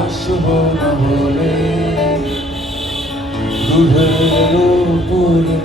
আসবো না বলে দুধের উপরে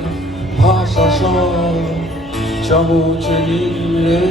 ভাষা সব চামচ নিয়ে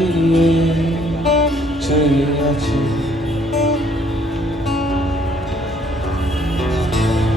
চেয়ে আছে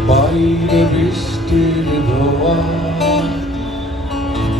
বাইরে বৃষ্টির ধোয়া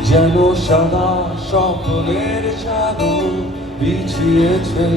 যেন সাদা স্বপ্নের চাদর বিছিয়েছে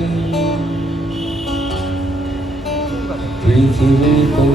পৃথিবীতে।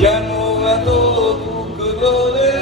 কেন এত বুক দোলে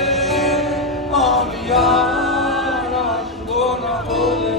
আমি আর আসবো না বলে,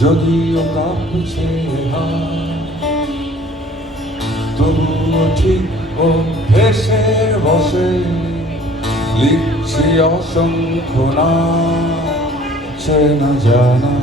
যদিও কাঁপছে তবুও ঠিক ও ভেসে বসে লিখছি অসংখ্য না চেনা জানা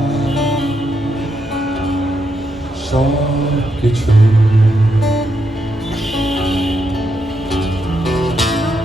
সব কিছু।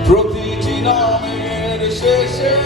প্রতিটি নামের শেষে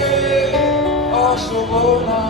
আসবো না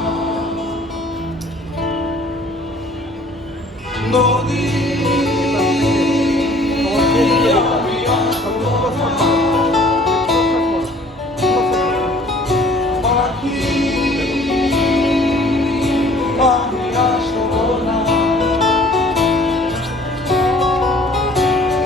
নদী, আমি আসবো না পাখি, আমি আসবো না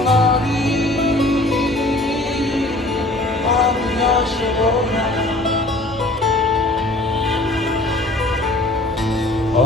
নারী, আমি আসবো না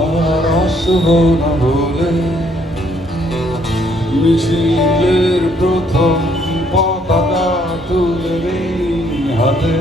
আর আসবো না বলে মিছিলের প্রথম পতাকা তুলে হাতে,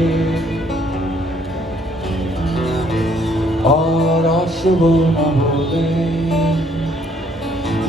আর আসবো না বলে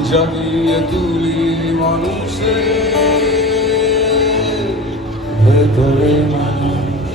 জাগিয়ে তুলি মানুষের ভেতরে মানুষ,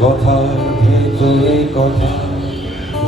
কথার ভেতরে কথা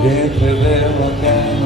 গেঁথে দেওয়া কেন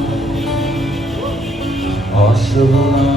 আসবো না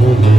বলে।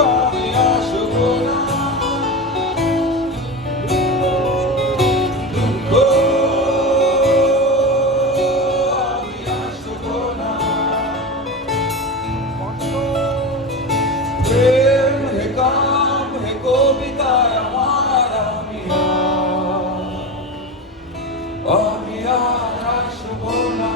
আমি আসবো না দুঃখ, আমি আসবো না প্রেম হে কাম হে কবিতায় আমার আমি আর আসবো না।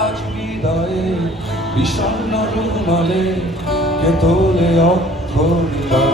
আজ বিদায়ে বিষণ্ণ রুমালে কে তোলে অক্ষরিকা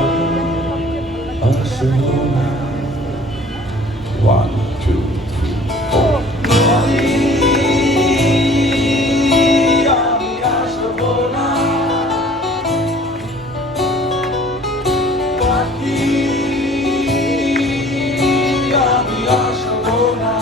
আসবো না। 1 2 3 4 আমি আসবো না পাখি, আমি আসবো না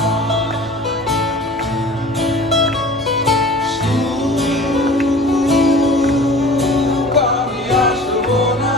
সুখ, আমি আসবো না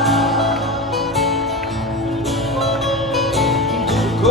দুঃখ,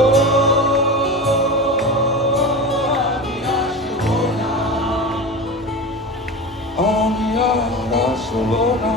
আমি আসবো না, আমি আর আসবো না,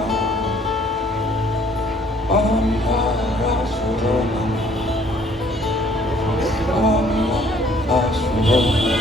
আমি আর আসবো না, আমি আর আসবো না।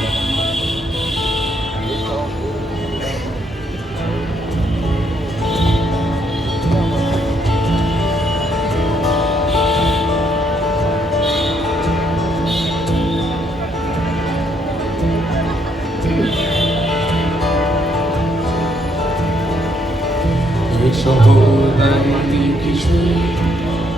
শহর দেয়নি কিছু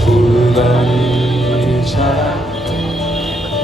ফুলদানি ছাড়া,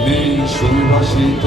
নেই সুবাসিত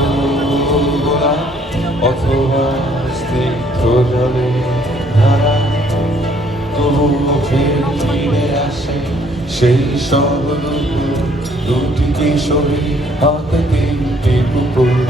গোলাপ অথবা স্নিগ্ধ জলে ধারা, তবুও ফিরে আসে সেই সব দুটি কিশোরী হাতে তিনটি পুকুর,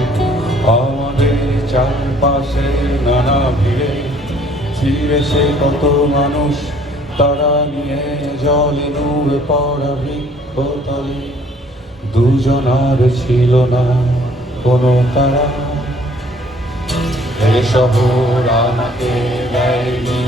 আমাদের চারপাশে নানা ভিড়ে ফিরে সে কত মানুষ, তারা নিয়ে জলে ডুবে পড়া বৃক্ষতলে, দুজনার ছিল না কোনো তারা। এ শহর আমাকে দেয়নি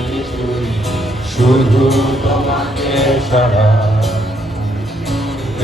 শুধু তোমাকে ছাড়া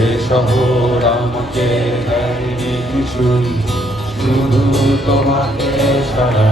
এ শহর আমাকে দেয়নি কিছুই, শুধু তোমাকে ছাড়া।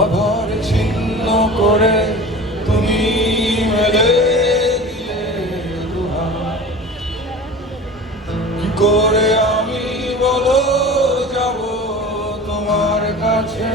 আধার ছিন্ন করে তুমি মেলে দিলে দুহাত, কি করে আমি বলো যাব তোমার কাছে?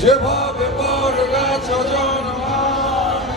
যেভাবে বট গাছ জন্মায়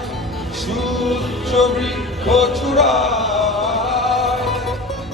সূর্য বৃক্ষ চূড়ায়,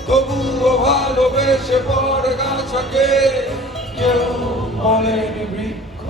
তবুও ভালোবেসে বট গাছকে কেউ বলেনি বৃক্ষ।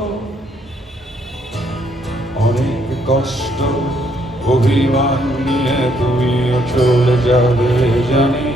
অনেক কষ্ট অভিমান নিয়ে তুমিও চলে যাবে জানি,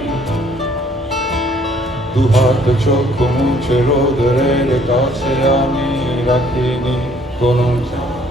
দুহাত চোখ মুছে রোদের কাছে আমি রাখিনি কোনো চাপ।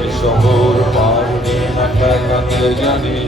এই শহর পারবে না ঠেকাতে জানি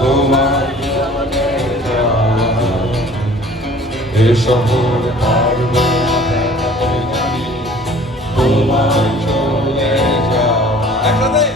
তোমার এ শহর পারবে না ঠেকাতে জানি তোমার চলে যাওয়া। একসাথে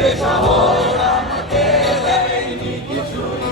এ শহর আমাকে দেয়নি কিছুই,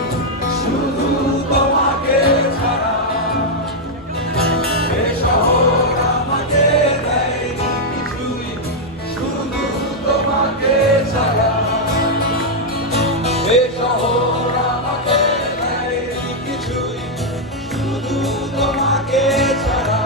শুধু তোমাকে ছাড়া। এ শহর আমাকে দেয়নি কিছুই, শুধু তোমাকে ছাড়া। এ শহর আমাকে দেয়নি কিছুই, শুধু তোমাকে ছাড়া।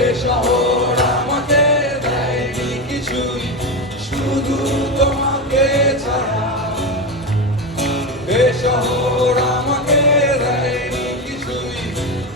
এ শহর আমাকে দেয়নি কিছুই, শুধু তোমাকে ছাড়া। এ শহর আমাকে দেয়নি কিছুই,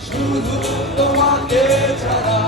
শুধু তোমাকে ছাড়া।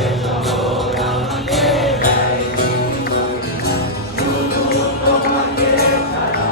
এ শহর আমাকে দেয়নি কিছুই, শুধু তোমাকে ছাড়া।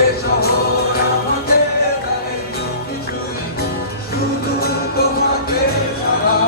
এ শহর আমাকে দেয়নি কিছুই, শুধু তোমাকে ছাড়া।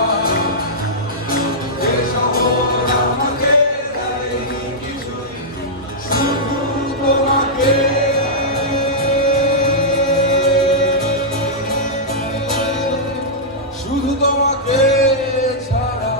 এ শহর আমাকে দেয়নি কিছুই, শুধু তোমাকে, শুধু তোমাকে ছাড়া।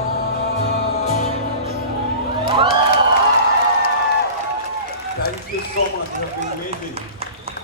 Thank you so much. You have been amazing.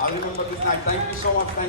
I remember this night. Thank you so much. Thank